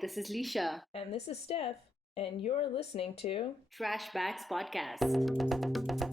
this is Lisha. And this is Steph, and you're listening to Trash Bags Podcast.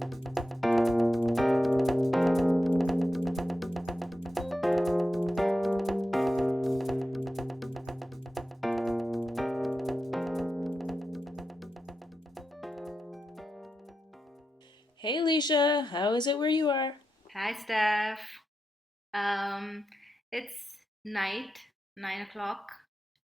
Hey Lisha, how is it where you are? Hi, Steph. Um, it's night, 9 o'clock,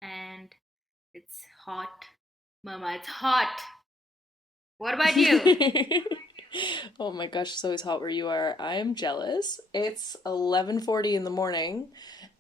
and it's hot. Mama, it's hot. What about you? Oh my gosh, it's always hot where you are. I am jealous. It's 11:40 in the morning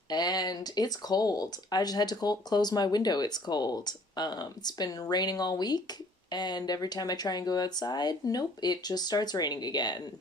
and it's cold. I just had to close my window. It's cold. It's been raining all week and every time I try and go outside, nope, it just starts raining again.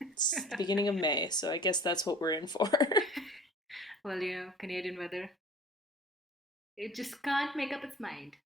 It's the beginning of May, so I guess that's what we're in for. Well, Canadian weather. It just can't make up its mind.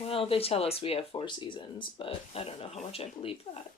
Well, they tell us we have 4 seasons, but I don't know how much I believe that.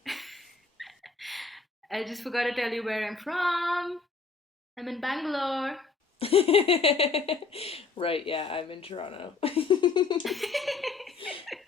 I just forgot to tell you where I'm from. I'm in Bangalore. Right, yeah, I'm in Toronto.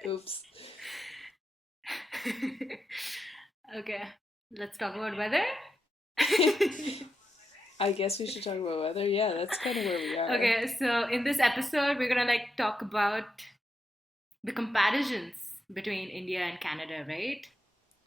Oops. Okay, let's talk about weather. I guess we should talk about weather. Yeah, that's kind of where we are. Okay, so in this episode, we're gonna talk about the comparisons between India and Canada, right?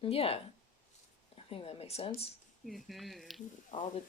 Yeah, I think that makes sense. Mm-hmm. All the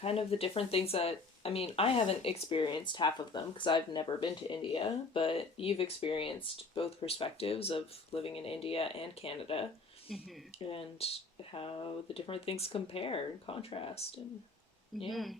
kind of the different things that I mean, I haven't experienced half of them because I've never been to India, but you've experienced both perspectives of living in India and Canada Mm-hmm. and how the different things compare and contrast and yeah. Mm-hmm.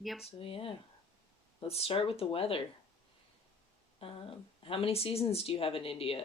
Yep. So yeah, let's start with the weather. How many seasons do you have in India?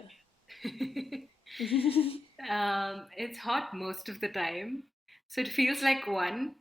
It's hot most of the time, so it feels like one,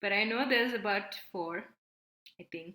but I know there's about four, I think.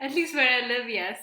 At least where I live, yes.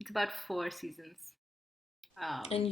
It's about 4 seasons. And Um,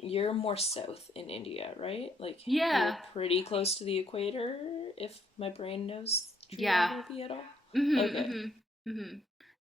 you're more south in India, right? Like you're yeah, pretty close to the equator, if my brain knows yeah. geography at all. Mm-hmm, Okay. mm-hmm, mm-hmm.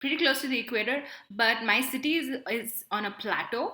Pretty close to the equator, but my city is on a plateau,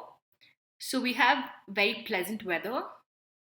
so we have very pleasant weather,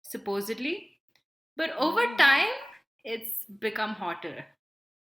supposedly. But over Oh. time, it's become hotter.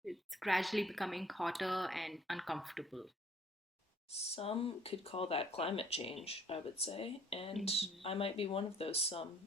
It's gradually becoming hotter and uncomfortable. Some could call that climate change, I would say, and I Mm-hmm. might be one of those some.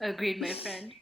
Agreed, my friend.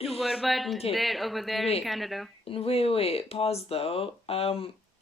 What about Okay, there, over there in wait, Canada? wait, pause though.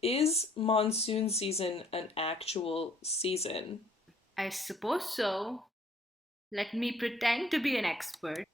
Is monsoon season an actual season? I suppose so. Let me pretend to be an expert.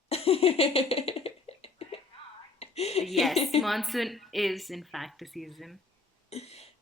Yes, monsoon is in fact a season.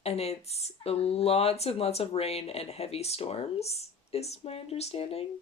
And it's lots and lots of rain and heavy storms, is my understanding.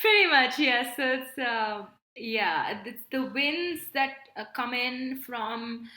Pretty much, yes. So it's the winds that come in from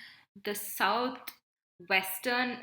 the southwestern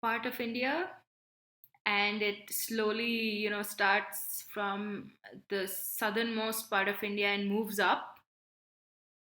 part of India, and it slowly, starts from the southernmost part of India and moves up.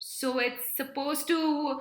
So it's supposed to,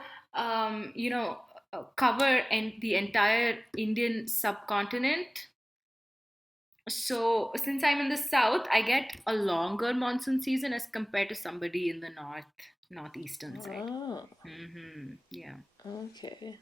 cover the entire Indian subcontinent. So since I'm in the south, I get a longer monsoon season as compared to somebody in the northeastern side. Oh, Yeah, okay.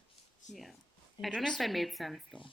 yeah. I don't know if I Interesting. made sense though.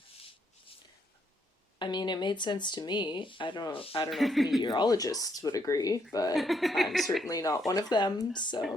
I mean, it made sense to me. I don't know if meteorologists would agree, but I'm certainly not one of them, so.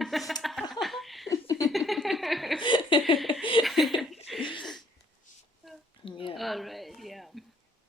Yeah. All right, yeah.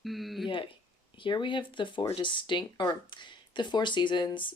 Mm, Yeah. Here we have the 4 seasons.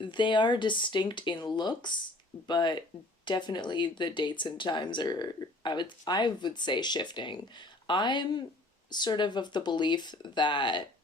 They are distinct in looks, but definitely the dates and times are I would say shifting. I'm sort of the belief that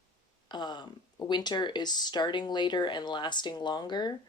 winter is starting later and lasting longer,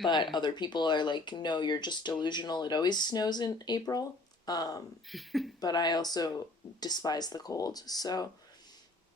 but mm-hmm. other people are like, no, you're just delusional. It always snows in April. But I also despise the cold, so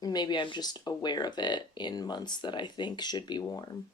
maybe I'm just aware of it in months that I think should be warm.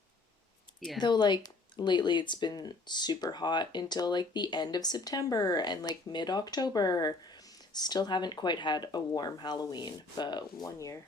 Yeah. Though, like, lately it's been super hot until, like, the end of September and, like, mid October. Still haven't quite had a warm Halloween, but one year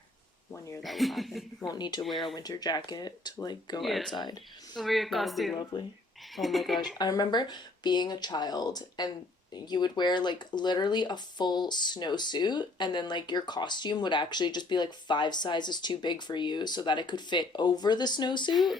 that will happen. Won't need to wear a winter jacket to, like, go Yeah. outside. Over your That'll be costume. lovely. Oh my gosh. I remember being a child and you would wear like literally a full snowsuit and then like your costume would actually just be like 5 sizes too big for you so that it could fit over the snowsuit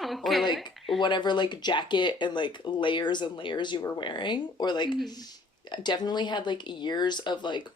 or Okay. like whatever like jacket and layers you were wearing or like Mhm. definitely had like years of like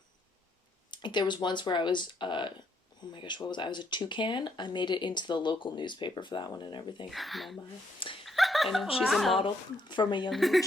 there was once where I was oh my gosh, what was I? I was a toucan. I made it into the local newspaper for that one and everything. My. I know she's a Wow. model from a young age.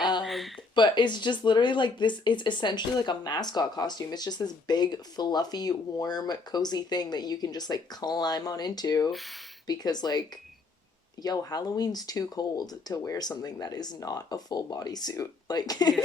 um, but it's just literally like this. It's essentially like a mascot costume. It's just this big, fluffy, warm, cozy thing that you can just like climb on into, because like, yo, Halloween's too cold to wear something that is not a full body suit. Like, Yeah.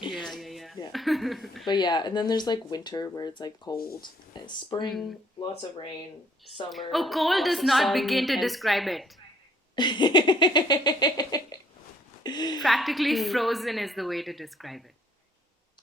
Yeah, yeah, yeah. yeah. But yeah, and then there's like winter where it's like cold, and Mm. spring, lots of rain, Oh, summer, cold lots does of not sun, begin to and describe it. Practically frozen is the way to describe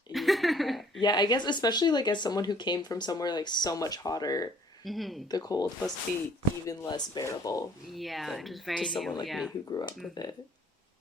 yeah. it. Yeah, I guess especially like as someone who came from somewhere like so much hotter, Hmm. the cold must be even less bearable Yeah, it was than to very new. someone like Yeah. me who grew up with Hmm. it.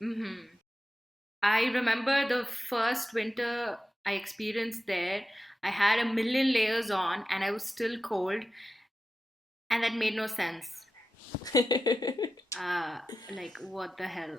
Hmm. I remember the first winter I experienced there. I had a million layers on and I was still cold, and that made no sense. Uh, like, what the hell?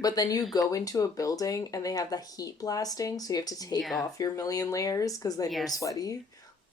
But then you go into a building and they have the heat blasting, so you have to take Yeah. off your million layers because then you're Yes. sweaty.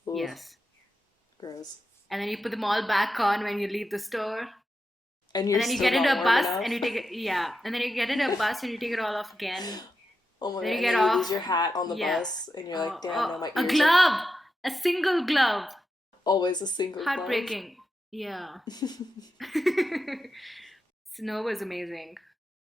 Ugh, Yes. gross. And then you put them all back on when you leave the store. And And you're then you still get not into a warm bus and enough. you take it, yeah. And then you get into a bus and you take it all off again. Oh my Then god, you and get then you lose your off, hat on the yeah. bus and you're like, damn, now my A ears are glove, a single glove. always a single glove. Heartbreaking. Yeah. Snow was amazing.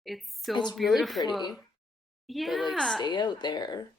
It's so It's really beautiful. pretty, but like Yeah. stay out there.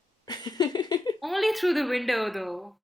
Only through the window though.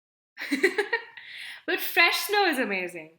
But fresh snow is amazing.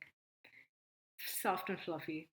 Soft and fluffy.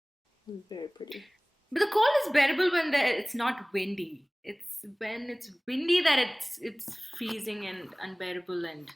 Very pretty. But the cold is bearable when it's not windy. It's when it's windy that it's freezing and unbearable and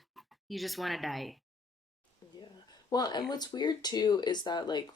you just want to die. Yeah. Well, and Yeah. what's weird too is that like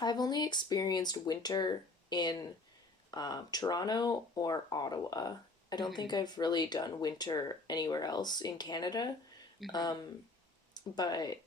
I've only experienced winter in Toronto or Ottawa. I don't think Hmm. I've really done winter anywhere else in Canada. Hmm. Um, but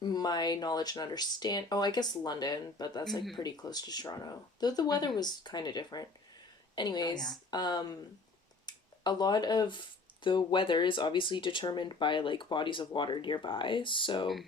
my knowledge and understand oh, I guess London, but that's like Hmm. pretty close to Toronto. Though the weather Hmm. was kind of different. Oh yeah. Anyways, a lot of the weather is obviously determined by like bodies of water nearby. So Hmm.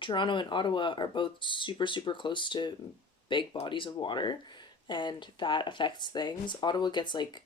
Toronto and Ottawa are both super, super close to big bodies of water, and that affects things. Ottawa gets like,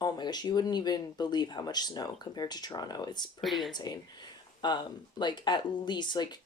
oh my gosh, you wouldn't even believe how much snow compared to Toronto. It's pretty insane. Like at least like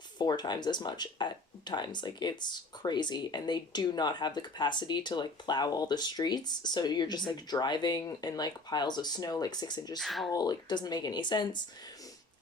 4 times as much at times. Like it's crazy, and they do not have the capacity to like plow all the streets. So you're just Hmm. like driving in like piles of snow, like 6 inches tall. Like doesn't make any sense.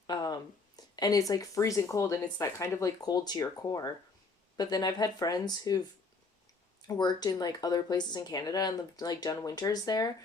Um, and it's like freezing cold, and it's that kind of like cold to your core. But then I've had friends who've worked in like other places in Canada and like done winters there,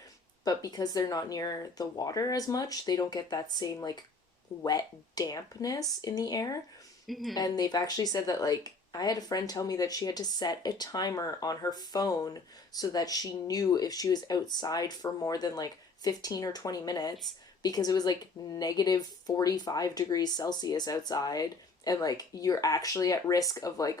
but because they're not near the water as much, they don't get that same like wet dampness in the air. Hmm. And they've actually said that like I had a friend tell me that she had to set a timer on her phone so that she knew if she was outside for more than like 15 or 20 minutes because it was like negative 45 degrees Celsius outside, and like you're actually at risk of like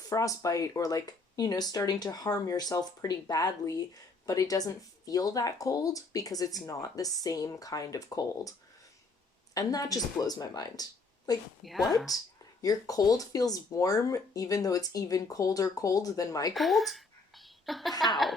frostbite or like, starting to harm yourself pretty badly, but it doesn't feel that cold because it's not the same kind of cold. And that just Hmm. blows my mind. Like, Yeah. what? Your cold feels warm even though it's even colder cold than my cold? How?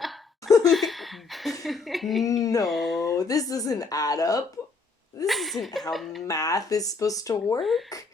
No, this doesn't add up. This isn't how math is supposed to work.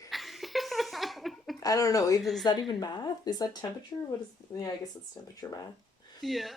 I don't know. Even is that even math? Is that temperature? What is? Yeah, I guess it's temperature math. Yeah.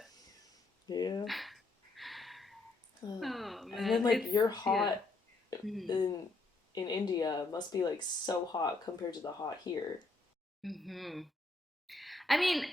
Yeah. Oh And man, then like it's you're yeah. hot Hmm. in in India must be like so hot compared to the hot here. Hmm. I mean,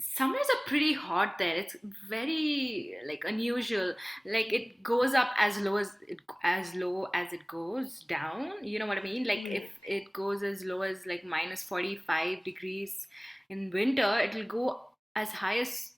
summers are pretty hot there. It's very like unusual. Like it goes up as low as it goes down. You know what I mean? Like if Mm. it goes as low as like minus 45 degrees in winter, it'll go as high as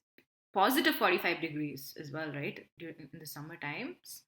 positive 45 degrees as well, right? During in the summer times.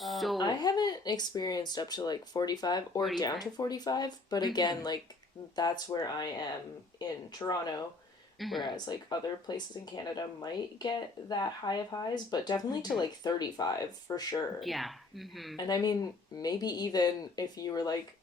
I So haven't experienced up to like 45 or down 45. to 45, but again, Mm-hmm. like that's where I am in Toronto, Mm-hmm. whereas like other places in Canada might get that high of highs, but definitely to Mm-hmm. like 35 for sure. Yeah. Mm-hmm. And I mean, maybe even if you were like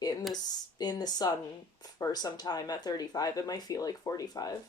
in the sun for some time at 35, it might feel like 45.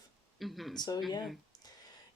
Mm-hmm. So yeah. Mm-hmm.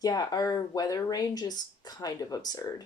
Yeah, our weather range is kind of absurd.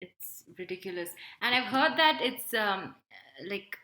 It's ridiculous. And I've heard that it's like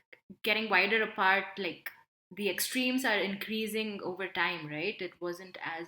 getting wider apart, like the extremes are increasing over time, right? It wasn't as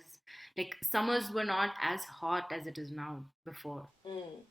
like summers were not as hot as it is now before. Mm.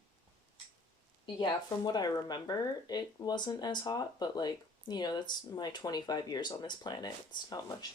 Yeah, from what I remember, it wasn't as hot, but like, that's my 25 years on this planet. It's not much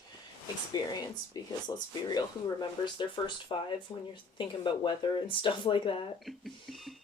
experience because let's be real, who remembers their first five when you're thinking about weather and stuff like that?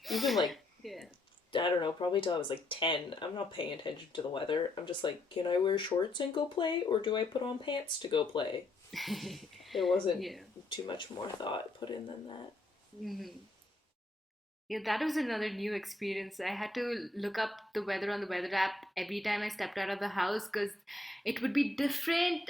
Even like, Yeah. I don't know, probably till I was like 10, I'm not paying attention to the weather. I'm just like, can I wear shorts and go play, or do I put on pants to go play? There wasn't Yeah. too much more thought put in than that. Hmm. Yeah, that was another new experience. I had to look up the weather on the weather app every time I stepped out of the house because it would be different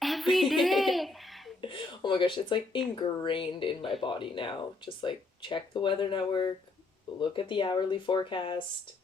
every day. Oh my gosh, it's like ingrained in my body now. Just like check the weather network, look at the hourly forecast,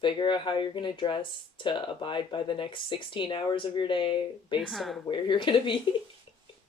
figure out how you're gonna dress to abide by the next 16 hours of your day based on Uh-huh. where you're gonna be.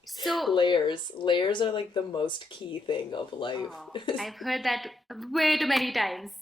So, Layers. Layers are like the most key thing of life. oh, I've heard that way too many times.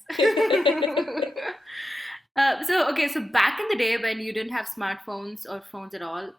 Okay, so back in the day when you didn't have smartphones or phones at all,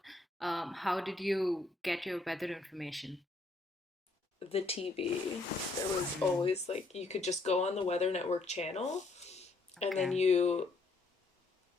how did you get your weather information? The TV. There was Hmm. always like you could just go on the Weather Network channel and then Okay. you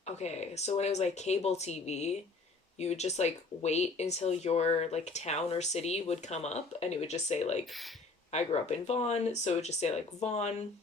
okay, so when it was like cable TV, you would just like wait until your like town or city would come up and it would just say like I grew up in Vaughan, so it would just say like Vaughan,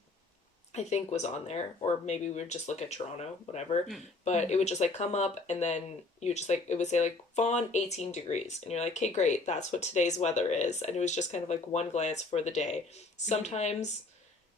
I think was on there, or maybe we would just look at Toronto, whatever. But it Mm-hmm. would just like come up and then you would just like it would say like Vaughan 18 degrees and you're like, "Okay, great. That's what today's weather is." And it was just kind of like one glance for the day. Mm-hmm. Sometimes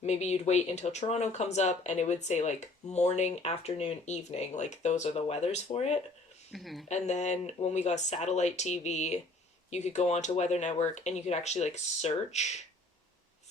maybe you'd wait until Toronto comes up and it would say like morning, afternoon, evening, like those are the weathers for it. Mm-hmm. And then when we got satellite TV, you could go onto Weather Network and you could actually like search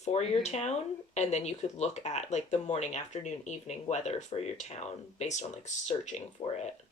for your Mm-hmm. town and then you could look at like the morning, afternoon, evening weather for your town based on like searching for it.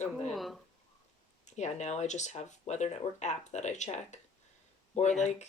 And then Cool. yeah, now I just have Weather Network app that I check or Yeah. like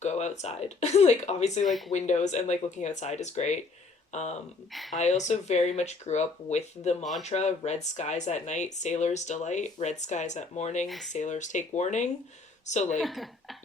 go outside. Like obviously like windows and like looking outside is great. Um, I also very much grew up with the mantra red skies at night, sailors delight, red skies at morning, sailors take warning. So like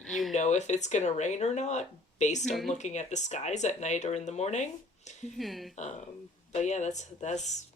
if it's gonna rain or not based on Mm-hmm. looking at the skies at night or in the morning. Mm-hmm. But yeah, that's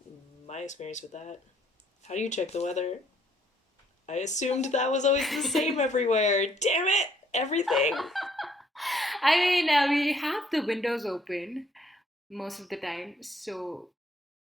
my experience with that. How do you check the weather? I assumed that was always the same everywhere. Damn it! Everything. I mean, we have the windows open most of the time, so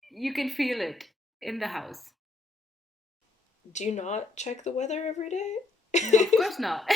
you can feel it in the house. Do you not check the weather every day? No, of course not.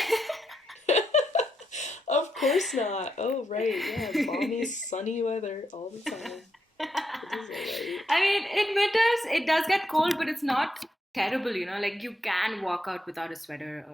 Of course not. Oh, right. Yeah, balmy, sunny weather all the time. It is alright. I mean, in winters it does get cold, but it's not terrible, you know. Like you can walk out without a sweater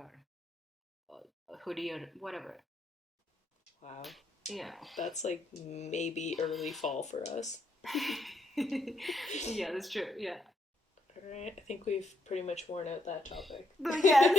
or a hoodie or whatever. Wow. Yeah. That's like maybe early fall for us. Yeah, that's true. Yeah. Alright, I think we've pretty much worn out that topic. So yes,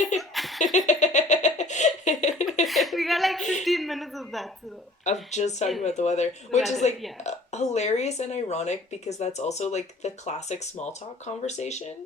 we got like 15 minutes of that. So Of just talking it, about the weather, the which is weather. like Yeah. hilarious and ironic because that's also like the classic small talk conversation,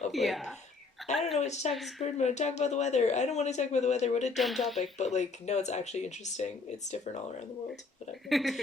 of like, Yeah. I don't know what to talk talk about the weather. I don't want to talk about the weather. What a dumb topic. But like, no, it's actually interesting. It's different all around the world. Whatever.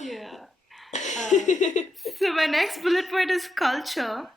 Yeah. Uh, so my next bullet point is culture.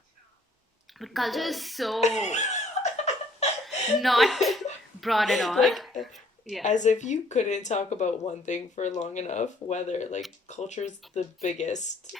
But My culture is God. so not broad at all. Like, Yeah. as if you couldn't talk about one thing for long enough, whether like culture's the biggest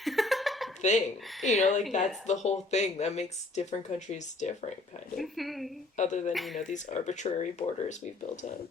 thing. Like Yeah. that's the whole thing that makes different countries different, kind of. Mhm. Other than, these arbitrary borders we've built up.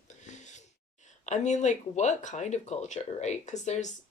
I mean, like, what kind of culture, right? Because there's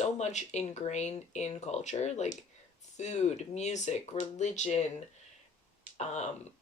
so much ingrained in culture, like food, music, religion.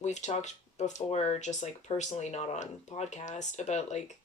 We've talked before, just like personally, not on podcast, about like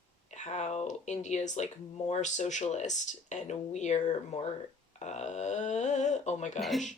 how India's like more socialist and we're more oh my gosh,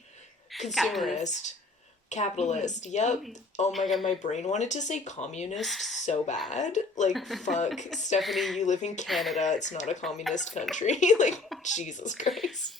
Capitalist. consumerist, Mhm. capitalist. Yep. Mhm. Oh my god, my brain wanted to say communist so bad. Like, fuck, Stephanie, you live in Canada. It's not a communist country. Like, Jesus Christ.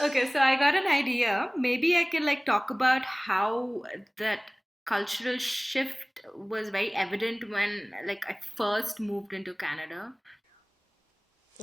Okay, so I got an idea. Maybe I can like talk about how that cultural shift was very evident when like I first moved into Canada.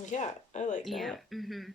Yeah, I like Yeah. that.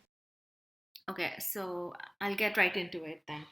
Okay, so I'll get right into it then.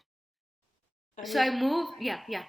I So I mean, moved, yeah, yeah.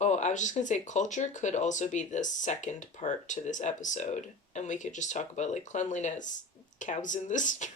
oh, I was just gonna say culture could also be the second part to this episode, and we could just talk about like cleanliness, cows in the street.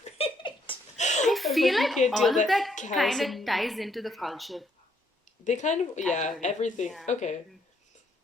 I I feel fucking like can't deal all of that that cows kind of in. ties into the culture They kind of, yeah, category. everything. Yeah. Okay,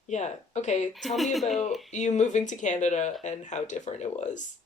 yeah, okay. Tell me about you moving to Canada and how different it was.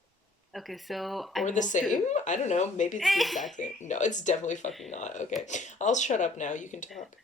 Okay, so I Or the moved to. same? I don't know. Maybe it's the exact same. No, it's definitely fucking not. Okay. I'll shut up now. You can talk.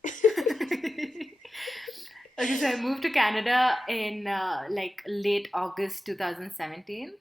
Okay, so I moved to Canada in like late August 2017,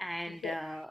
and Okay.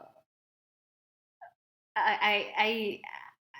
I, I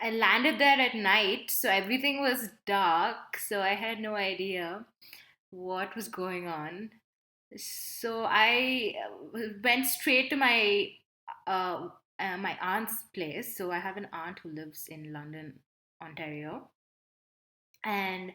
I landed there at night, so everything was dark, so I had no idea what was going on. So I went straight to uh, my aunt's place. So I have an aunt who lives in London, Ontario, and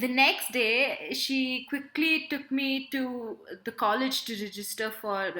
the next day she quickly took me to the college to register for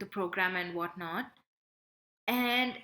the program and whatnot. And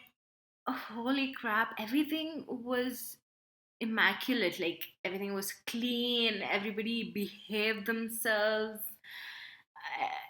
holy crap, everything was immaculate. Like everything was clean, everybody behaved themselves.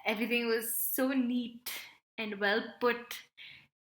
Everything was so neat and well put.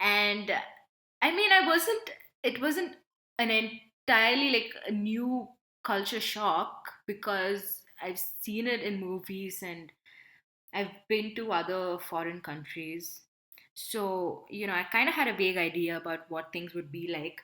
And I mean, it wasn't an entirely like a new culture shock because I've seen it in movies and I've been to other foreign countries. So, I kind of had a vague idea about what things would be like.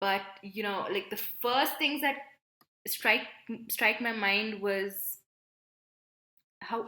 But, like the first things that strike strike my mind was how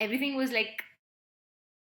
everything was like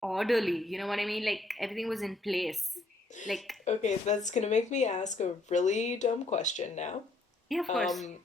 orderly. You know what I mean? Like everything was in place. Like, Okay, that's gonna make me ask a really dumb question now. yeah, of course. Um,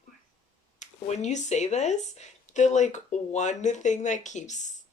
when you say this, the like one thing that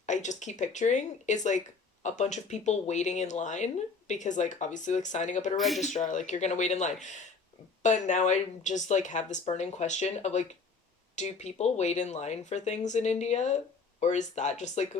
I just keep picturing is like a bunch of people waiting in line because like obviously like signing up at a registrar, like you're gonna wait in line. But now I just like have this burning question of like, do people wait in line for things in India? Or is that just like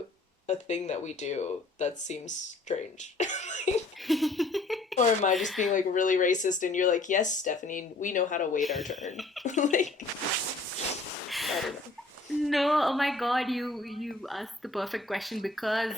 a thing that we do that seems strange? Or am I just being like really racist and you're like, yes, Stephanie, we know how to wait our turn? Like, I don't know. No, oh my God, you asked the perfect question because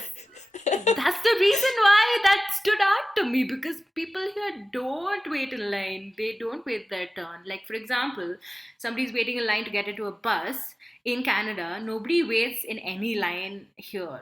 that's the reason why that stood out to me because people here don't wait in line. They don't wait their turn. Like for example, somebody's waiting in line to get into a bus in Canada. Nobody waits in any line here.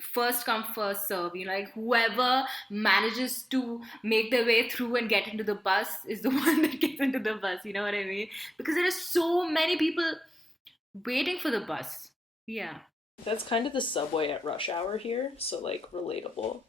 First come first serve. Like whoever manages to make their way through and get into the bus is the one that gets into the bus. You know what I mean? Because there are so many people waiting for the bus. Yeah. That's kind of the subway at rush hour here, so like relatable.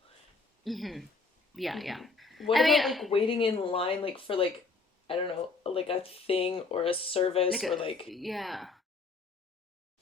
Yeah, yeah. What I mean, about like waiting in line like for like I don't know, like a thing or a service like, or like yeah.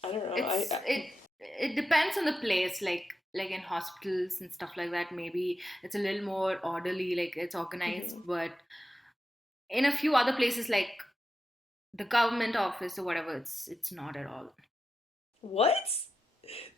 I don't know. It's it depends on the place. Like in hospitals and stuff like that, maybe it's a little more orderly, like it's organized. Mhm. But in a few other places, like the government office or whatever, it's not at all. What?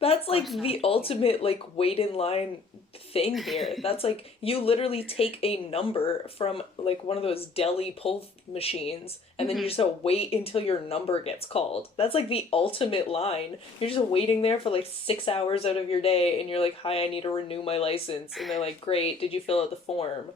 That's like Course the not. Yeah. ultimate like wait in line thing here. That's like you literally take a number from like one of those deli pull machines and then you Hmm. just wait until your number gets called. That's like the ultimate line. You're just waiting there for like 6 hours out of your day and you're like, "Hi, I need to renew my license." And they're like, "Great, did you fill out the form?"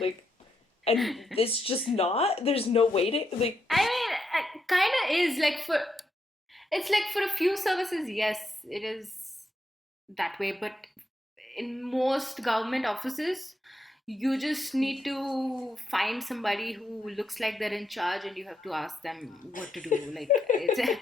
Like and it's just not there's no waiting like I mean, it kind of is like for it's like for a few services, yes, it is that way. But in most government offices, you just need to find somebody who looks like they're in charge, and you have to ask them what to do. Like it's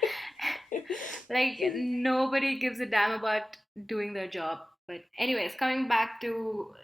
like nobody gives a damn about doing their job. But anyways, coming back to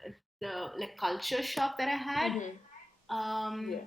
the like culture shock that I had. Mhm. Um, Yeah.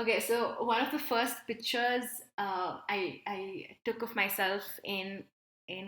Okay, so one of the first pictures I took of myself in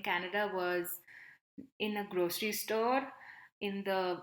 Canada was in a grocery store in the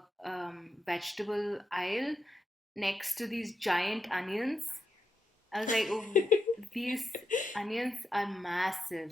vegetable aisle next to these giant onions. I was like, "Oh, these onions are massive.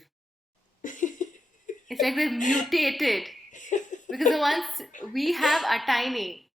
It's like they've mutated because the ones we have are tiny."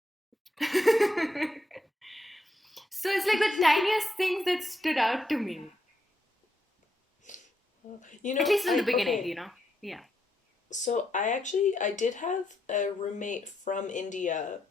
So it's like the tiniest things that stood out to me, You at know, least in the I beginning, okay, Yeah. so I did have a roommate from India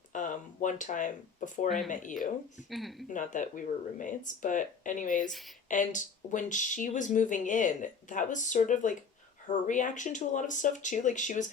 one time before I Hmm. met you. Hmm. Not that we were roommates, but anyways, and when she was moving in, that was sort of like her reaction to a lot of stuff too. Like she was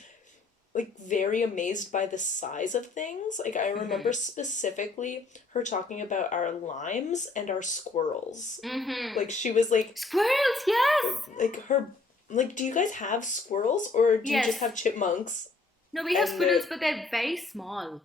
like very amazed by the size of things. Like I remember Hmm. specifically her talking about our limes and our squirrels. Hmm. Like she was Squirrels, yes, like her like do you guys have squirrels or do you yes. just have chipmunks No, we have and they're squirrels, but they're very small.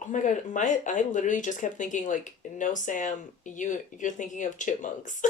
oh my god my I literally just kept thinking like no Sam you're thinking of chipmunks.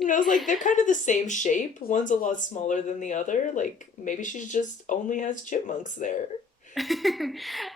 And I was like they're kind of the same shape, one's a lot smaller than the other, like maybe she just only has chipmunks there.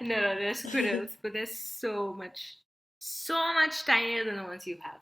No, they're squirrels, but they're so much tinier than the ones you have.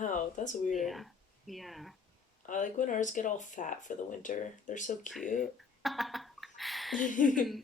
Wow, that's Yeah, weird. yeah. I like when ours get all fat for the winter, they're so cute. Mm.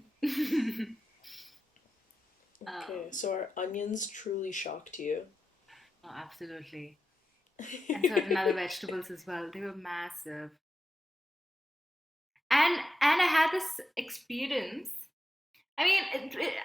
Okay, um, so our onions truly shocked you. oh, absolutely. And certain other vegetables as well. They were massive. And I had this experience. I mean,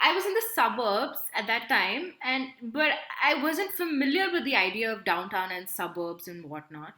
I was in the suburbs at that time, and but I wasn't familiar with the idea of downtown and suburbs and whatnot,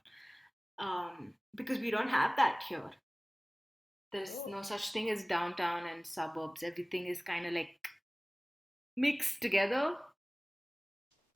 because we don't have that here. There's Oh. no such thing as downtown and suburbs. Everything is kind of like mixed together,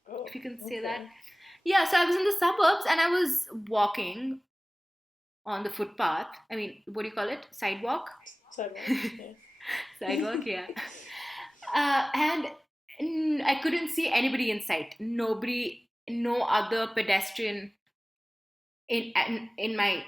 if Oh, you can say that. okay. Yeah, so I was in the suburbs and I was walking on the footpath. I mean, what do you call it? Sidewalk? Sidewalk, yeah. Sidewalk, yeah. And I couldn't see anybody in sight. Nobody, no other pedestrian in my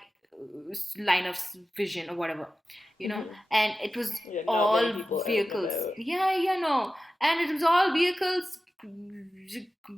line of vision or whatever, Hmm. And it was Yeah, not many all people out and vehicles. about. Yeah, yeah, no, and it was all vehicles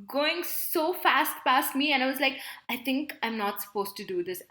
going so fast past me, and I was like, I think I'm not supposed to do this.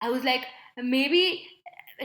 I was like, maybe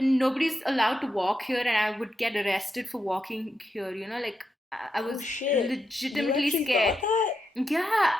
nobody's allowed to walk here, and I would get arrested for walking here. Like I Oh was shit. You legitimately actually scared. thought that? Yeah,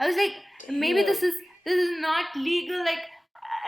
I was like, maybe this Damn. is this is not legal, like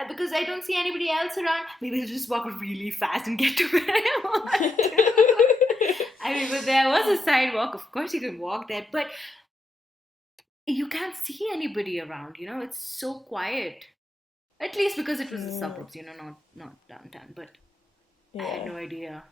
because I don't see anybody else around. Maybe I'll just walk really fast and get to where I want to. I mean, but there was a sidewalk. Of course, you can walk there, but you can't see anybody around. It's so quiet. At least because it was the Hmm. suburbs. Not downtown. But I had Yeah. no idea.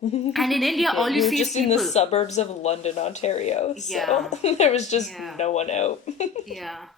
And in India, Yeah, all you you were see is just in the people. suburbs of London, Ontario, so Yeah, there was just yeah, no one out. yeah.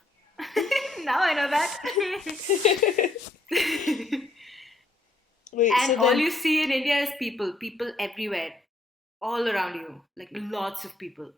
Now I know that. Wait, And so all then you see in India is people everywhere, all around you, like lots of people,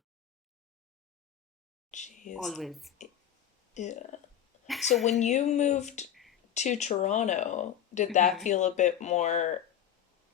jeez. always. Yeah. So when you moved to Toronto, did that Hmm. feel a bit more,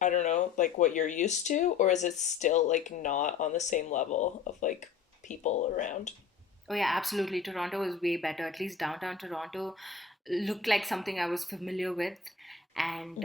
I don't know, like what you're used to, or is it still like not on the same level of like people around? Oh yeah, absolutely. Toronto is way better. At least downtown Toronto. looked like something I was familiar with, and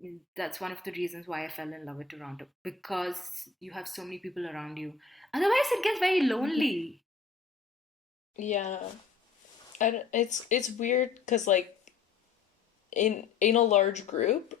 Hmm. that's one of the reasons why I fell in love with Toronto, because you have so many people around you. Otherwise, it gets very Hmm. lonely. Yeah. It's weird because like in a large group,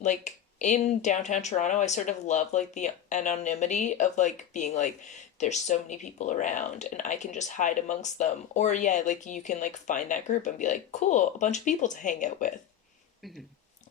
like in downtown Toronto, I sort of love like the anonymity of like being like there's so many people around and I can just hide amongst them. Or yeah, like you can like find that group and be like, cool, a bunch of people to hang out with. Hmm.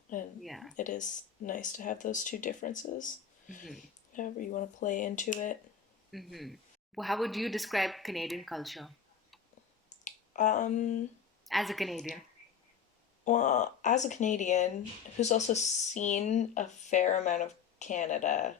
And Yeah. it is nice to have those two differences. Hmm. However you want to play into it. Hmm. Well, how would you describe Canadian culture Um, as a Canadian? well, as a Canadian who's also seen a fair amount of Canada,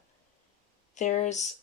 there's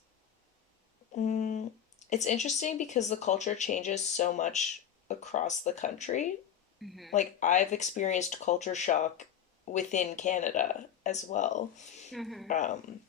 Mm, it's interesting because the culture changes so much across the country. Hmm. Like, I've experienced culture shock within Canada as well. Hmm. Um,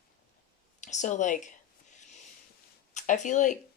so, like, I feel like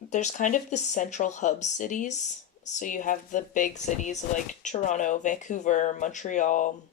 there's kind of the central hub cities. So, you have the big cities like Toronto, Vancouver, Montreal,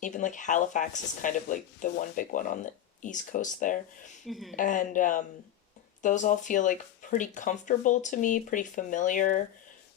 even like Halifax is kind of like the one big one on the East Coast there. Hmm. And those all feel like pretty comfortable to me, pretty familiar.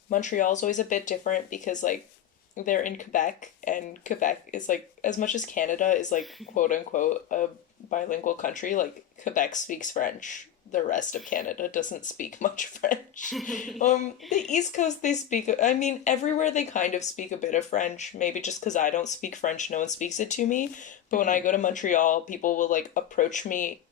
Montreal's always a bit different because like they're in Quebec and Quebec is like as much as Canada is like quote unquote a bilingual country, like Quebec speaks French. The rest of Canada doesn't speak much French. The East Coast they speak I mean everywhere they kind of speak a bit of French, maybe just cuz I don't speak French, no one speaks it to me. But when I Hmm. go to Montreal, people will like approach me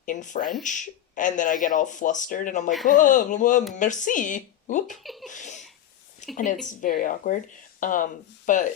in French and then I get all flustered and I'm like, "Oh, merci." Oop, and it's very awkward. But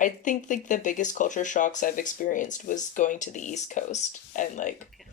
I think like the biggest culture shocks I've experienced was going to the East Coast and like Okay.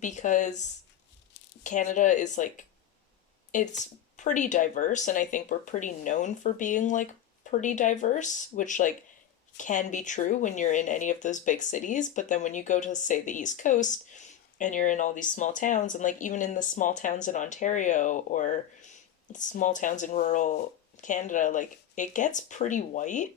because Canada is like it's pretty diverse and I think we're pretty known for being like pretty diverse, which like can be true when you're in any of those big cities, but then when you go to say the East Coast and you're in all these small towns and like even in the small towns in Ontario or small towns in rural Canada, like it gets pretty white,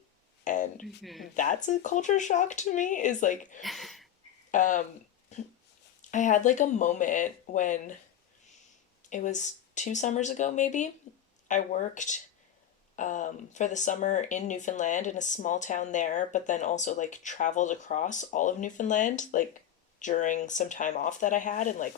and Hmm. that's a culture shock to me. Is like, um, I had like a moment when it was 2 summers ago, maybe. I worked for the summer in Newfoundland in a small town there, but then also like traveled across all of Newfoundland, like during some time off that I had, and like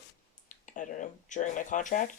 I don't know, during my contract,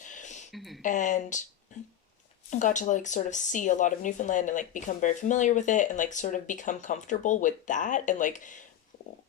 Hmm. and got to like sort of see a lot of Newfoundland and like become very familiar with it and like sort of become comfortable with that and like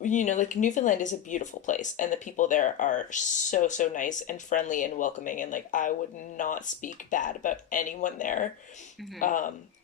like Newfoundland is a beautiful place and the people there are so nice and friendly and welcoming and like I would not speak bad about anyone there. Hmm.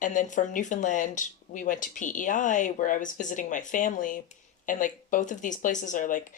And then from Newfoundland we went to PEI where I was visiting my family and like both of these places are like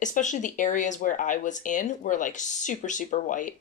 especially the areas where I was in were like super white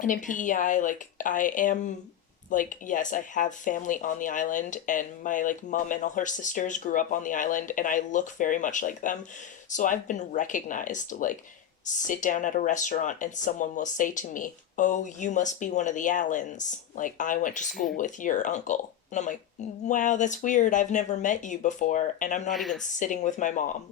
and in Okay. PEI, like I am like yes, I have family on the island and my like mom and all her sisters grew up on the island and I look very much like them. So I've been recognized like sit down at a restaurant and someone will say to me, "Oh, you must be one of the Allens. Like I went to school with your uncle." And I'm like, "Wow, that's weird. I've never met you before and I'm not even sitting with my mom.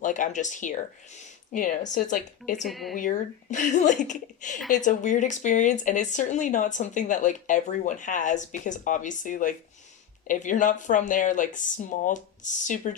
Like I'm just here." So it's like it's Okay. weird like it's a weird experience and it's certainly not something that like everyone has because obviously like if you're not from there like small super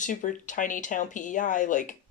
tiny town PEI like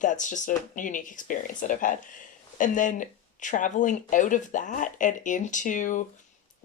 that's just a unique experience that I've had. And then traveling out of that and into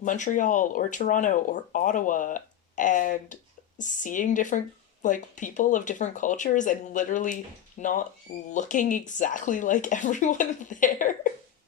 Montreal or Toronto or Ottawa and seeing different like people of different cultures and literally not looking exactly like everyone there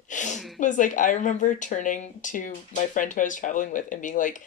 Hmm. was like I remember turning to my friend who I was traveling with and being like,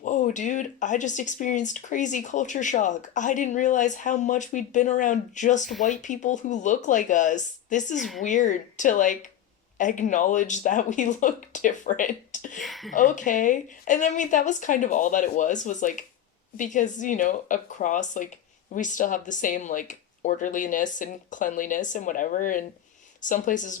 "Whoa, dude, I just experienced crazy culture shock. I didn't realize how much we'd been around just white people who look like us. This is weird to like acknowledge that we look different." Okay. And I mean, that was kind of all that it was like, because, across, like, we still have the same, like, orderliness and cleanliness and whatever, and some places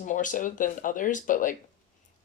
more so than others, but, like,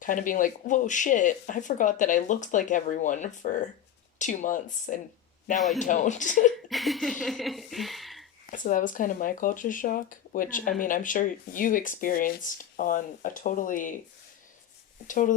kind of being like, whoa, shit, I forgot that I looked like everyone for 2 months, and now I don't. So that was kind of my culture shock, which I Uh-huh. mean, I'm sure you experienced on a totally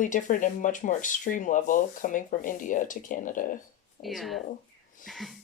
different and much more extreme level coming from India to Canada as Yeah. well.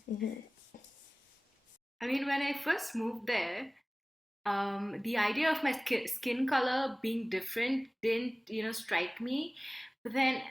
Hmm. I mean, when I first moved there, the idea of my skin color being different didn't, strike me. But then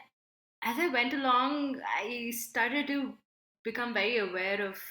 as I went along, I started to become very aware of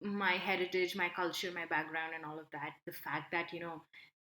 my heritage, my culture, my background, and all of that. The fact that,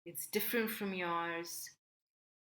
it's different from yours.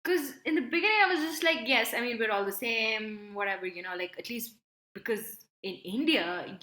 Because in the beginning, I was just like, yes, I mean, we're all the same, whatever, like at least because in India,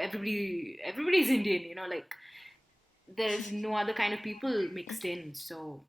everybody's Indian, like there's no other kind of people mixed in. So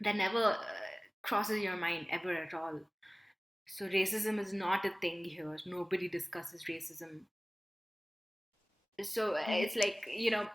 that never crosses your mind ever at all. So racism is not a thing here. Nobody discusses racism. So it's like,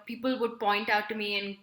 people would point out to me and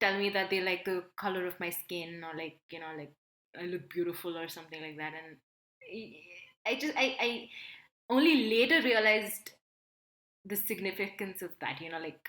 tell me that they like the color of my skin, or like, like I look beautiful or something like that. And I only later realized the significance of that, like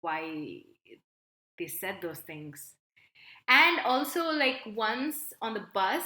why they said those things. And also, like, once on the bus,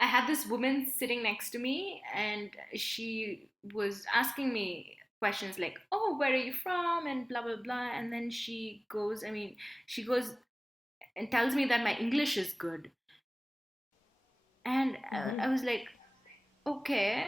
I had this woman sitting next to me, and she was asking me questions like, "Oh, where are you from?" and blah blah blah. And then she goes and tells me that my English is good, and Hmm. I was like, "Okay,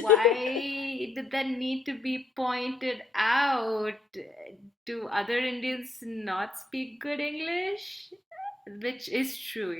why did that need to be pointed out? Do other Indians not speak good English?" Which is true,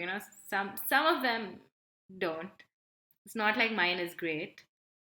some of them don't. It's not like mine is great,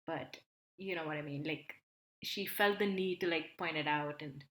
but you know what I mean. Like, she felt the need to like point it out and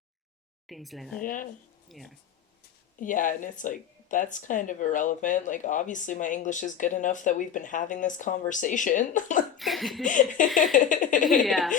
things like that. Yeah. Yeah. Yeah, and it's like that's kind of irrelevant. Like obviously my English is good enough that we've been having this conversation. Yeah.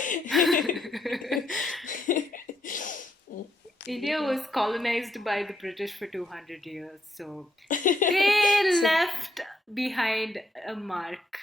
India Yeah. was colonized by the British for 200 years, so they So left behind a mark.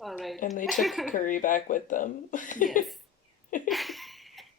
All right. and they took curry back with them. Yes.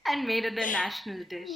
And made it their national dish.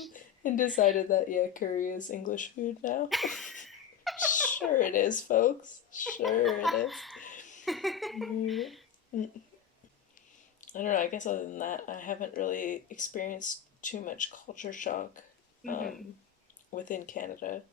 And decided that yeah, curry is English food now. Sure it is, folks. Sure it is. Mm. I don't know. I guess other than that, I haven't really experienced too much culture shock Hmm. um, within Canada.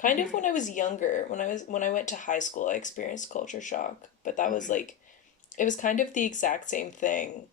Kind of Hmm. when I was younger, when I went to high school, I experienced culture shock, but that was Hmm. like it was kind of the exact same thing.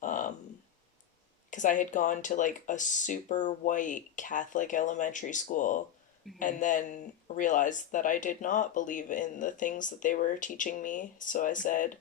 Because I had gone to like a super white Catholic elementary school Hmm. and then realized that I did not believe in the things that they were teaching me. So I said,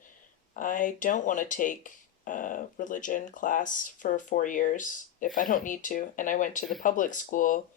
I don't want to take a religion class for 4 years if I don't need to. And I went to the public school,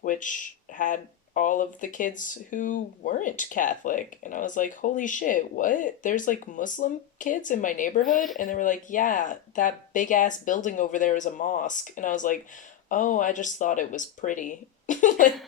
which had all of the kids who weren't Catholic. And I was like, holy shit, what? There's like Muslim kids in my neighborhood? And they were like, yeah, that big ass building over there is a mosque. And I was like, oh, I just thought it was pretty. Like,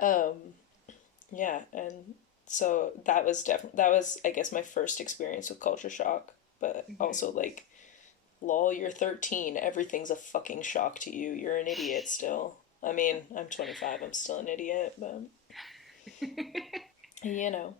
um, yeah. And so that was, I guess, my first experience with culture shock. But Hmm. also, like, lol, you're 13. Everything's a fucking shock to you. You're an idiot still. I mean, I'm 25. I'm still an idiot, but you know.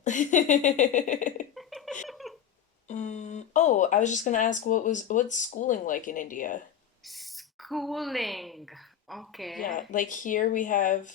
Oh, I was just gonna ask what's schooling like in India? Schooling. Okay. Yeah, like here we have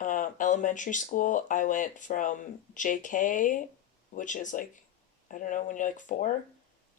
elementary school. I went from JK, which is like I don't know when you're like 4,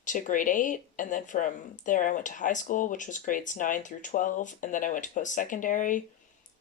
to grade 8, and then from there I went to high school, which was grades 9 through 12, and then I went to post secondary.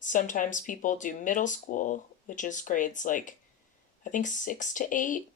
Sometimes people do middle school, which is grades like I think 6 to 8,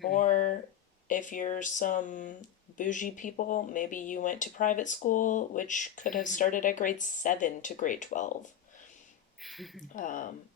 Hmm. or if you're some bougie people, maybe you went to private school, which could have started at grade 7 to grade 12.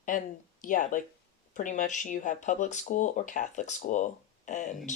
And yeah, like pretty much you have public school or Catholic school. And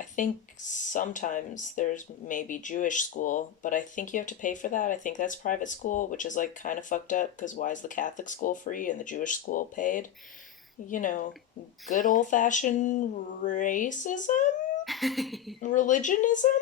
I think sometimes there's maybe Jewish school, but I think you have to pay for that. I think that's private school, which is like kind of fucked up because why is the Catholic school free and the Jewish school paid? you know, good old fashioned racism? Religionism?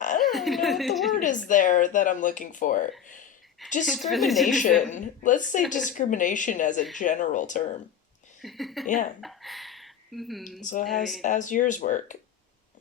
I don't even know what the word is there that I'm looking for. It's religionism. Discrimination. Let's say discrimination as a general term. Yeah. So I how's mean, how's yours work?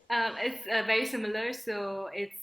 it's very similar. So it's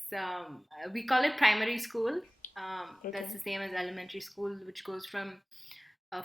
we call it primary school. That's Okay. the same as elementary school, which goes from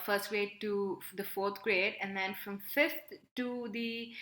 first grade to the fourth grade, and then from fifth to the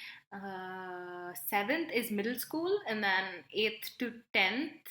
seventh is middle school, and then eighth to 10th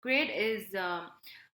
grade is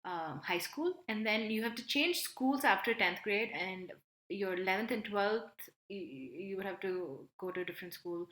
high school, and then you have to change schools after 10th grade, and your 11th and 12th you would have to go to a different school.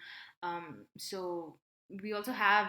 So we also have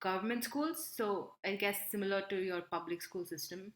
government schools, so I guess similar to your public school system,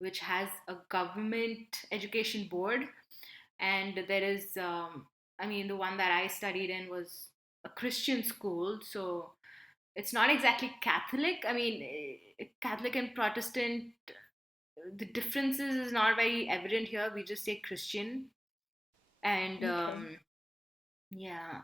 which has a government education board. And there is, I mean, the one that I studied in was a Christian school. So it's not exactly Catholic. I mean, Catholic and Protestant, the differences is not very evident here. We just say Christian. And Okay. yeah,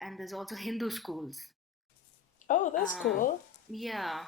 and there's also Hindu schools. Oh, that's Um, cool. yeah,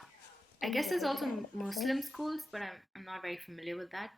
I Didn't guess know there's we did also that before. Muslim schools, but I'm not very familiar with that.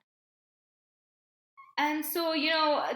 And so,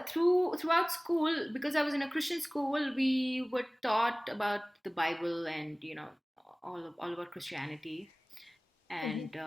throughout school, because I was in a Christian school, we were taught about the Bible and all about Christianity. Hmm. And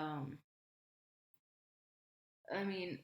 I mean,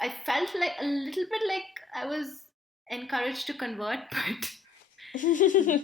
I felt like a little bit like I was encouraged to convert, but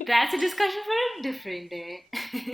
that's a discussion for a different day.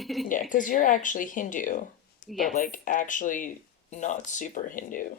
Yeah, because you're actually Hindu, but Yes. like actually not super Hindu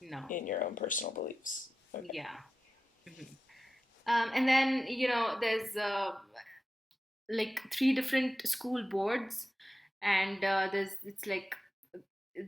No. in your own personal beliefs. Okay. Yeah. Mhm. And then there's like three different school boards, and there's it's like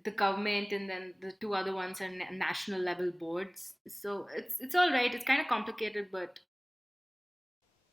the government, and then the two other ones are national level boards. So it's all right. It's kind of complicated, but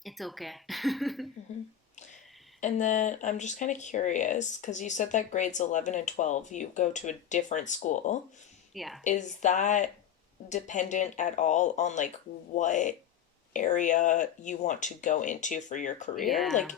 it's okay. Hmm. And then I'm just kind of curious because you said that grades 11 and 12 you go to a different school. Yeah. Is that dependent at all on like what area you want to go into for your career? Yeah. Like,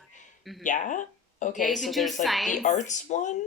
Hmm. yeah? Yeah, Okay, you can so choose there's like the science. arts one.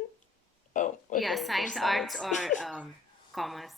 Oh, Yeah, okay, there's science, arts, science. or commerce,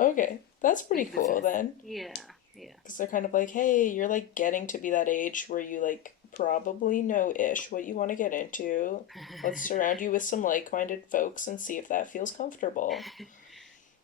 Okay, that's pretty like cool business. then. Yeah. Yeah. Because they're kind of like, hey, you're like getting to be that age where you like probably know ish what you want to get into. Let's surround you with some like minded folks and see if that feels comfortable.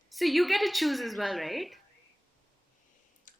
So you get to choose as well, right?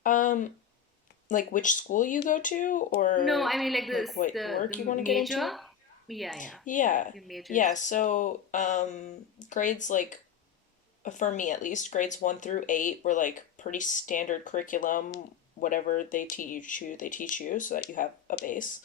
Um, like which school you go to No, or I mean like like this, what the work you want to get major. into? Yeah, yeah. Yeah. Your majors. Yeah, so grades like for me at least, grades 1 through 8 were like pretty standard curriculum. Whatever they teach you so that you have a base.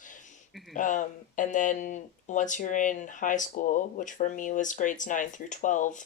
Hmm. And then once you're in high school, which for me was grades 9 through 12,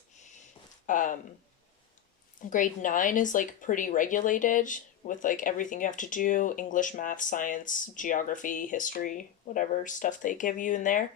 grade 9 is like pretty regulated with like everything you have to do: English, math, science, geography, history, whatever stuff they give you in there,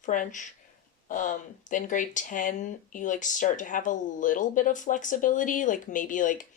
French. Then grade 10, you like start to have a little bit of flexibility, like maybe like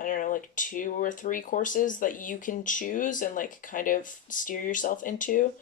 I don't know, like two or three courses that you can choose and like kind of steer yourself into.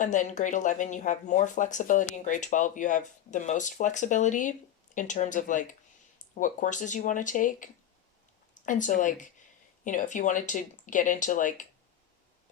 And then grade 11, you have more flexibility. In grade 12, you have the most flexibility in terms of Hmm. like what courses you want to take. And so, Hmm. like, if you wanted to get into like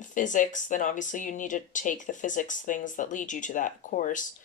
physics, then obviously you need to take the physics things that lead you to that course.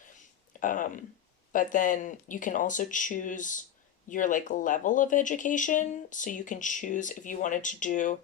But then you can also choose your like level of education. So you can choose if you wanted to do,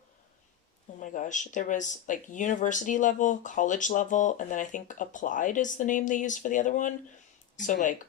oh my gosh, there was like university level, college level, and then I think applied is the name they used for the other one. So Hmm. like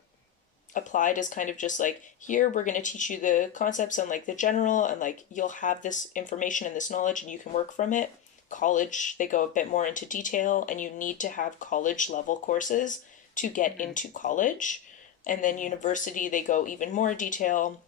applied is kind of just like, here we're going to teach you the concepts and like the general, and like you'll have this information and this knowledge and you can work from it. College, they go a bit more into detail and you need to have college level courses to get Hmm. into college. And then Hmm. university, they go even more detail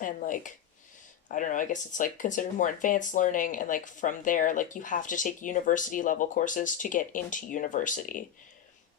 and like, I don't know, I guess it's like considered more advanced learning, and like from there like you have to take university level courses to get into university.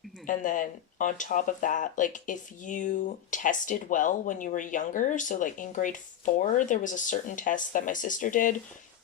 Mhm. And then on top of that, like if you tested well when you were younger, so like in grade 4, there was a certain test that my sister did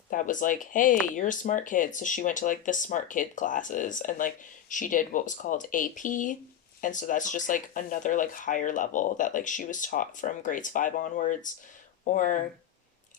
that was like, hey, you're a smart kid. So she went to like the smart kid classes and like she did Mhm. what was called AP. And so that's just Okay. like another like higher level that like she was taught from grades 5 onwards. Or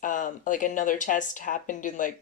Mhm. like another test happened in like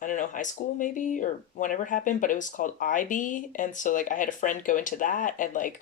I don't know, high school maybe or whenever it happened, but it was called IB. And so like I had a friend go into that and like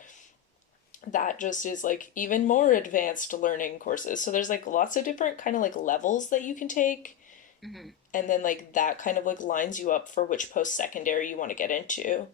that just is like even more advanced learning courses. So there's like lots of different kind of like levels that you can take. Mhm. And then like that kind of like lines you up for which post secondary you want to get into.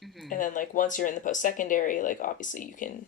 And Mhm. then like once you're in the post secondary, like obviously you can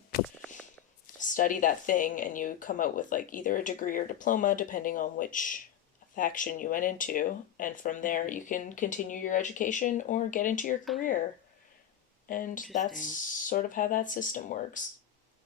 study that thing and you come out with like either a degree or diploma depending on which faction you went into, and from there Mhm. you can continue your education or get into your career. And that's Interesting. sort of how that system works.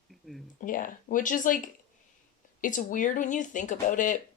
Mhm. Yeah, which is like it's weird when you think about it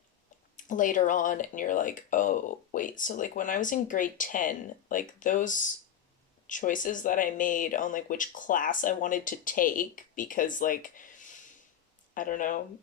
later on and you're like, "Oh, wait, so like when I was in grade 10, like those choices that I made on like which class I wanted to take because like I don't know,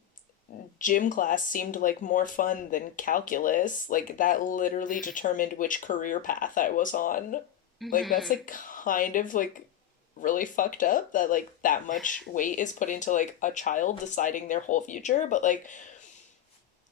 gym class seemed like more fun than calculus. Like that literally determined which career path I was on. Like that's Mhm. like kind of like really fucked up that like that much weight is put into like a child deciding their whole future, but like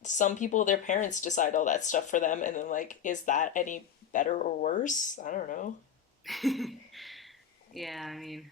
some people their parents decide all that stuff for them and then like is that any better or worse? I don't know. Yeah, I mean,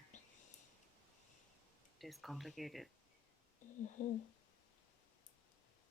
it is complicated. Mm-hmm.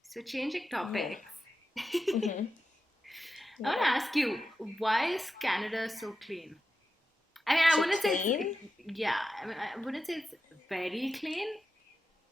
So, changing Yeah. topics, Mm-hmm. I want to Yeah. ask you, why is Canada so clean? I mean, I So wouldn't say clean? yeah, I mean, I wouldn't say it's very clean,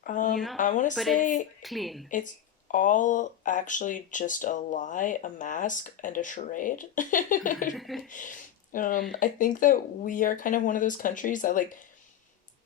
I want to but it's say clean. it's all actually just a lie, a mask, and a charade. I think that we are kind of one of those countries that, like,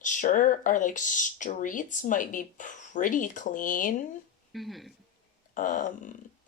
sure, our like streets might be pretty clean. Hmm.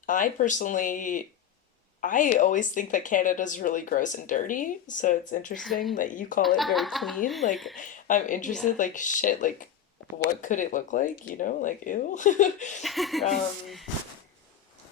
I personally, I always think that Canada's really gross and dirty, so it's interesting that you call it very clean. Like, I'm Yeah. interested, like, shit, like, what could it look like, you know? Like, ew. um,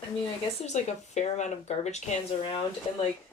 I mean, I guess there's like a fair amount of garbage cans around, and like,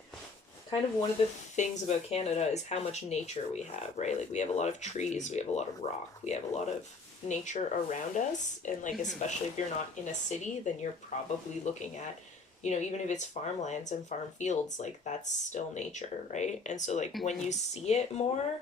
kind of one of the things about Canada is how much nature we have, right? Like, we have a lot of trees, we have a lot of rock, we have a lot of nature around us, and like, Hmm. especially if you're not in a city, then you're probably looking at, you know, even if it's farmlands and farm fields, like, that's still nature, right? And so, like, when you Hmm. see it more,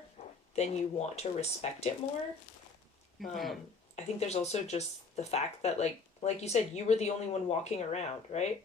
then you want to respect it more. Hmm. I think there's also just the fact that like you said, you were the only one walking around, right?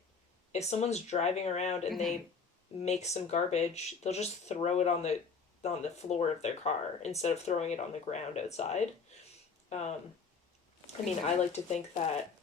If someone's driving around and Hmm. they make some garbage, they'll just throw it on the floor of their car instead of throwing it on the ground outside. Um, I mean, I Hmm. like to think that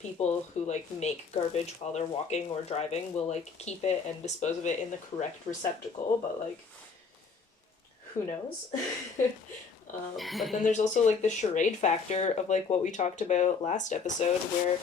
people who like make garbage while they're walking or driving will like keep it and dispose of it in the correct receptacle, but like who knows? But then there's also like the charade factor of like what we talked about last episode, where,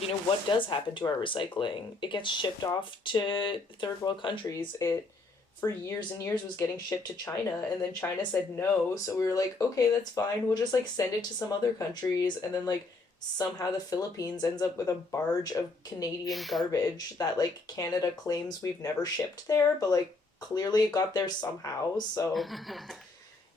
you know, what does happen to our recycling? It gets shipped off to third world countries. It, for years and years, was getting shipped to China, and then China said no. So we were like, okay, that's fine. We'll just like send it to some other countries. And then like somehow the Philippines ends up with a barge of Canadian garbage that like Canada claims we've never shipped there, but like clearly it got there somehow. So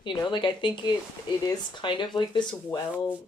you know, like I think it is kind of like this well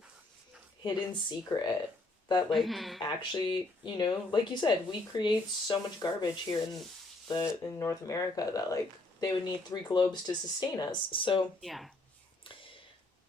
hidden secret that like Hmm. actually, you know, like you said, we create so much garbage here in North America that like they would need 3 globes to sustain us. So Yeah.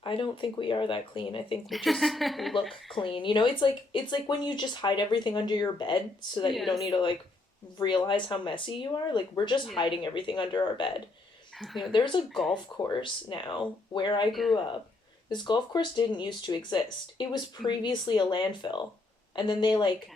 I don't think we are that clean. I think we just look clean. You know, it's like when you just hide everything under your bed so that you don't Yes. need to like realize how messy you are. Like we're just Yeah. hiding everything under our bed. You know, there's a golf course now where I Yeah. grew up. This golf course didn't used to exist. It was Hmm. previously a landfill. And then they like Okay.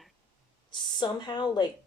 somehow like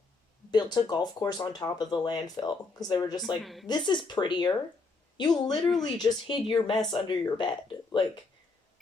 built a golf course on top of the landfill because they were just like, Hmm. this is prettier. You literally just hid your mess under your bed. Like,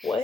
what?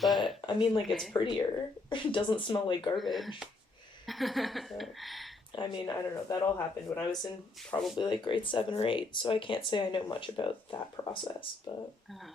But I mean, like, it's Okay. prettier. It doesn't smell like garbage. So. I mean, I don't know. That all happened when I was in probably like grade 7 or 8, so I can't say I know much about that process, but Uh,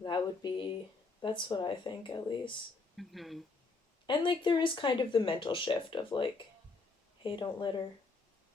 that would be, that's what I think at least. mhm, And like, there is kind of the mental shift of like, hey, don't litter.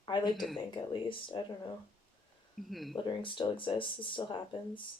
I like to mhm, think at least. I don't know. mhm. Littering still exists, it still happens.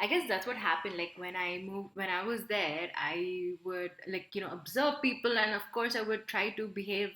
I guess that's what happened. Like when I moved, when I was there, I would like, observe people, and of course, I would try to behave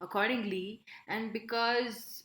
accordingly. And because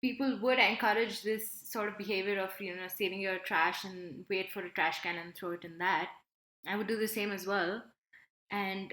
people would encourage this sort of behavior of, saving your trash and wait for a trash can and throw it in that, I would do the same as well. And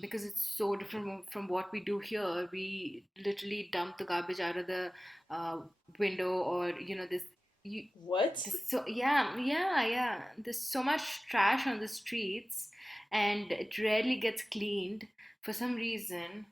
because it's so different from what we do here, we literally dump the garbage out of the uh, window, or this you What? this so yeah, yeah, yeah, there's so much trash on the streets, and it rarely gets cleaned for some reason.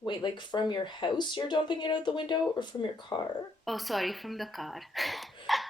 Wait, like from your house you're dumping it out the window or from your car? Oh, sorry, from the car.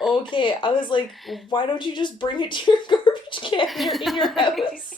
Okay, I was like, why don't you just bring it to your garbage can? You're in your house.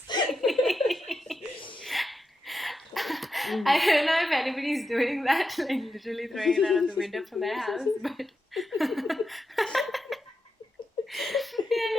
I Mm. don't know if anybody's doing that, like literally throwing it out of the window from their house, but yeah,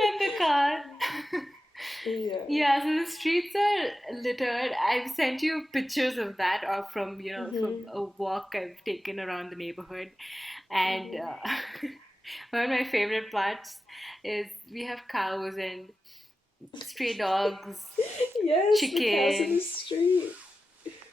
in the car. Yeah. Yeah, so the streets are littered. I've sent you pictures of that, or from from Mhm. a walk I've taken around the neighborhood, and Mhm. one of my favorite parts is we have cows and stray dogs, Yes, the cows in the chicken. street.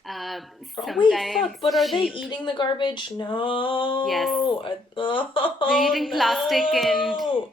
Um, Oh wait, Sometimes fuck! But are they sheep. eating the garbage? Yes, No. they're Oh eating plastic, and no.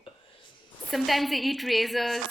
sometimes they eat razors,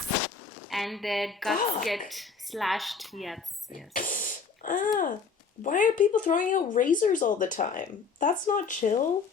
and their guts Fuck. get slashed. Yes, yes. Ah. Why are people throwing out razors all the time? That's not chill.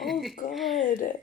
Oh god.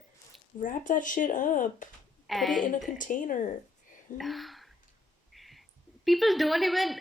Wrap that shit up. Put it in a And container. people don't even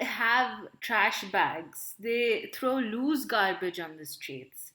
have trash bags. They throw loose garbage on the streets.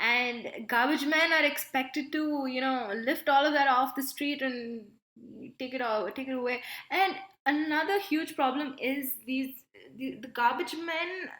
And garbage men are expected to, lift all of that off the street and take it away. And another huge problem is the garbage men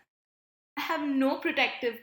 have no protective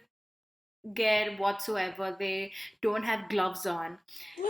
gear whatsoever. They don't have gloves on.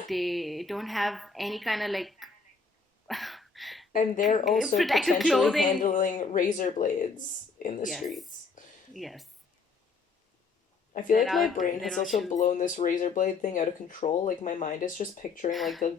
They don't have any kind of like And they're also protective potentially clothing. handling razor blades in the Yes, streets. yes. I feel They're like my out brain in has their own also shoes. blown this razor blade thing out of control. Like my mind is just picturing like the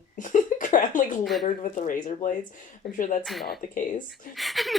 ground like littered with the razor blades. I'm sure that's not the case.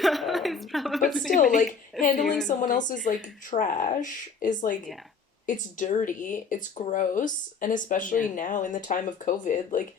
No, it's But probably still, like like a handling few someone days. else's like trash is like Yeah, it's dirty, it's gross, and yeah. especially now in the time of COVID, like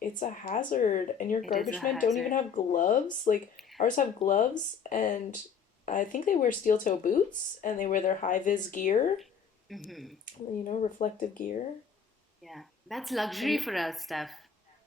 it's a hazard. And your It is a garbage men don't even hazard. have gloves. Like ours have gloves, and I think they wear steel toe boots and they wear their high vis gear, Hmm. reflective gear. Yeah, that's luxury And for us, Steph.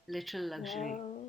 Literal luxury. wow.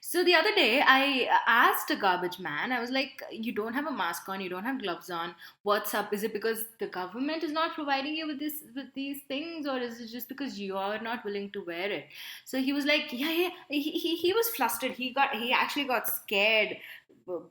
So the other day, I asked a garbage man, I was like, you don't have a mask on, you don't have gloves on. What's up? Is it because the government is not providing you with these things, or is it just because you are not willing to wear it? So he was like, yeah, yeah. He was flustered. He actually got scared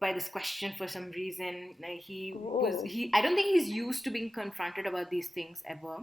by this question for some reason. Like Oh, he I don't think he's used to being confronted about these things ever.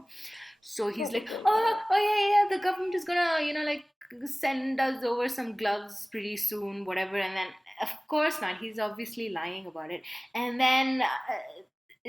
So he's like, probably oh, not. oh yeah, yeah, the government is gonna, like send us over some gloves pretty soon, whatever. And then, of course not. He's obviously lying about it. And then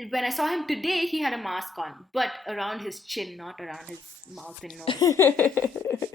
when I saw him today, he had a mask on, but around his chin, not around his mouth and nose.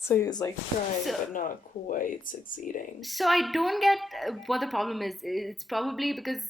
So he was like trying, So, but not quite succeeding. so I don't get what the problem is. It's probably because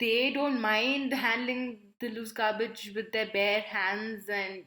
they don't mind handling the loose garbage with their bare hands, and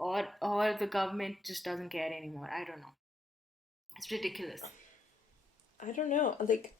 or the government just doesn't care anymore. I don't know. It's ridiculous. I don't know. Like,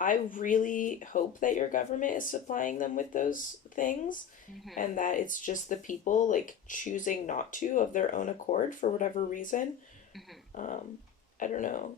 I really hope that your government is supplying them with those things Hmm. and that it's just the people like choosing not to of their own accord for whatever reason. Hmm. Um, I don't know.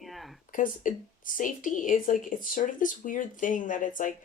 Yeah. Because safety is like, it's sort of this weird thing that it's like,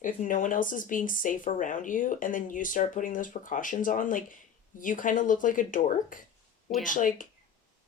if no one else is being safe around you and then you start putting those precautions on, like, you kind of look like a dork, which, Yeah. like,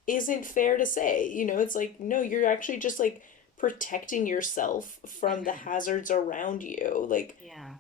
isn't fair to say. It's like, no, you're actually just like protecting yourself from the Mm-hmm. hazards around you. Like, Yeah,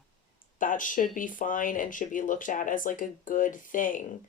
that should be fine and should be looked at as like a good thing.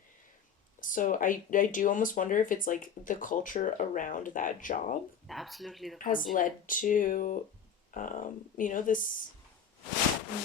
So I do almost wonder if it's like the culture around that job absolutely the has culture. led to this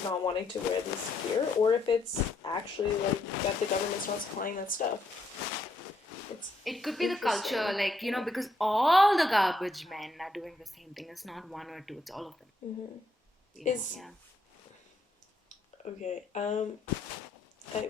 not wanting to wear this gear, or if it's actually like that the government's not supplying that stuff. It's It could be the culture, interesting. like, Yeah. because all the garbage men are doing the same thing. It's not one or two, it's all of them. Hmm. Is Yeah. okay.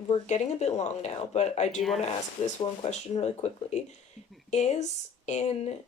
We're getting a bit long now, but I do want Yeah. to ask this one question really quickly. Mhm. Is in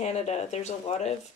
Canada, there's a lot of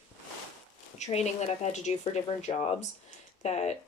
training that I've had to do for different jobs that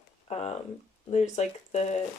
there's like the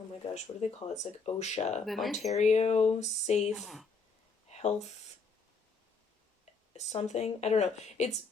oh my gosh, what do they call it? It's like OSHA, Women's? Ontario Safe Uh-huh. Health something. I don't know. It's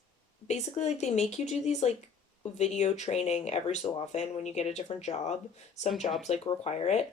basically like they make you do these like video training every so often when you get a different job. Some Mm-hmm. jobs like require it.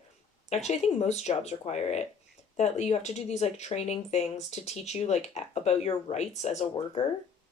Yeah. Actually, I think most jobs require it. That you have to do these like training things to teach you like about your rights as a worker.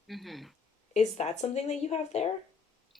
Mm-hmm. Is that something that you have there?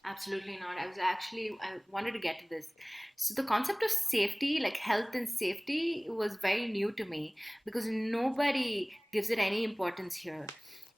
Absolutely not. I wanted to get to this. So, the concept of safety, like health and safety, was very new to me because nobody gives it any importance here.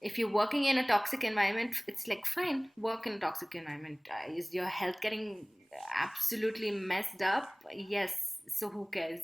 If you're working in a toxic environment, it's like, fine, work in a toxic environment. Is your health getting absolutely messed up? Yes. So, who cares?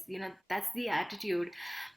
That's the attitude.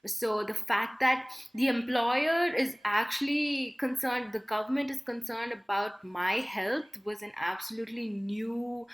So, the fact that the employer is actually concerned, the government is concerned about my health was an absolutely new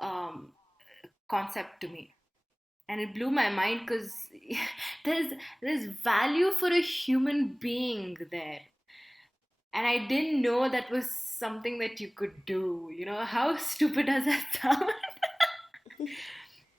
um, concept to me, and it blew my mind because there's there's value for a human being there, and I didn't know that was something that you could do. How stupid does that sound?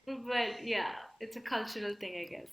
But yeah, it's a cultural thing, I guess.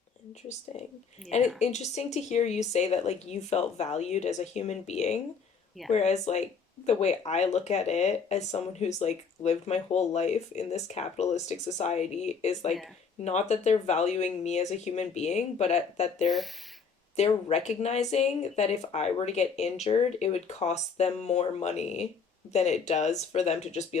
Interesting. And it's Yeah. interesting to hear you say that like you felt valued as a human being, Yeah. whereas like the way I look at it as someone who's like lived my whole life in this capitalistic society is like Yeah. not that they're valuing me as a human being, but that they're recognizing that if I were to get injured, it would cost them more money than it does for them to just be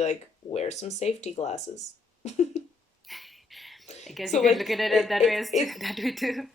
like wear some safety glasses. I guess you So could like look at it that way it that way too.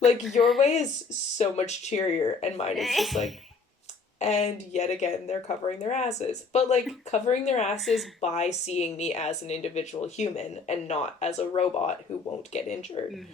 like your way is so much cheerier and mine is just like and yet again they're covering their asses, but like covering their asses by seeing me as an individual human and not as a robot who won't get injured. Mhm.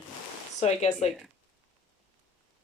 So I guess Yeah. like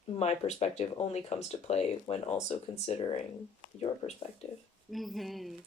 my perspective only comes to play when also considering your perspective, Hmm.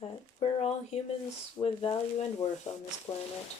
that we're all humans with value and worth on this planet.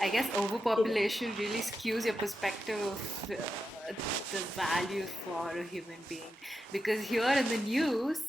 I guess You know. overpopulation really skews your perspective of the value for a human being. Because here in the news,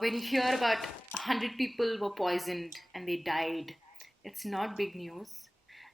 when you hear about 100 people were poisoned and they died, it's not big news.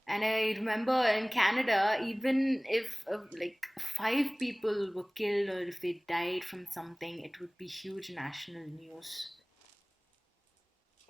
And I remember in Canada, even if like 5 people were killed or if they died from something, it would be huge national news.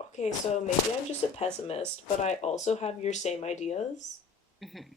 Okay, so maybe I'm just a pessimist, but I also have your same ideas. Hmm.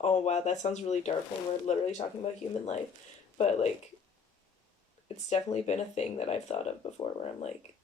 Oh wow, that sounds really dark when we're literally talking about human life. But like it's definitely been a thing that I've thought of before where I'm like,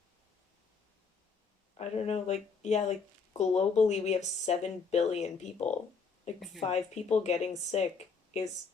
I don't know, like yeah, like globally we have 7 billion people. Like Hmm. 5 people getting sick is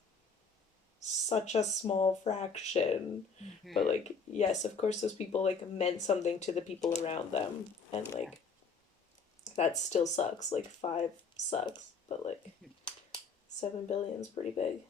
such a small fraction. But Hmm. like yes, of course those people like meant something to the people around them and Yeah. like that still sucks. Like 5 sucks, but like Mhm. 7 billion's pretty big.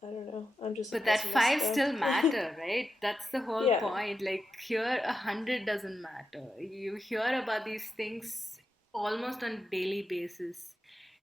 I don't know. I'm just a But that pessimist five though. still matter, right? That's the whole Yeah. point. Like here, 100 doesn't matter. You hear about these things almost on daily basis.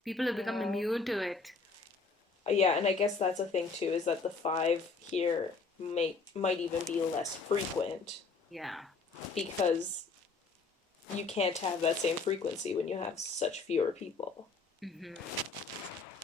People have become Yeah. immune to it. Yeah, and I guess that's a thing too, is that the 5 here might even be less frequent Yeah. because you can't have that same frequency when you have such fewer people. Hmm.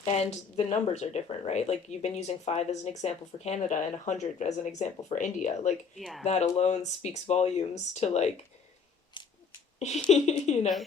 And the numbers are different, right? Like you've been using 5 as an example for Canada and 100 as an example for India. Like Yeah. that alone speaks volumes to like you know,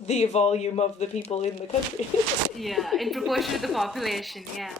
the volume of the people in the country. Yeah. In proportion to the population. Yeah.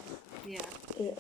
Yeah. Yeah.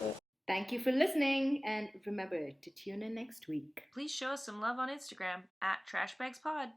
Thank you for listening, and remember to tune in next week. Please show us some love on Instagram at TrashBagsPod.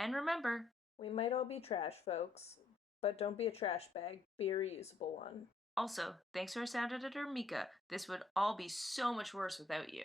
And remember, We might all be trash, folks, but don't be a trash bag. Be a reusable one. also, thanks to our sound editor, Micah. This would all be so much worse without you.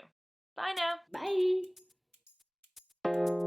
Bye now. Bye.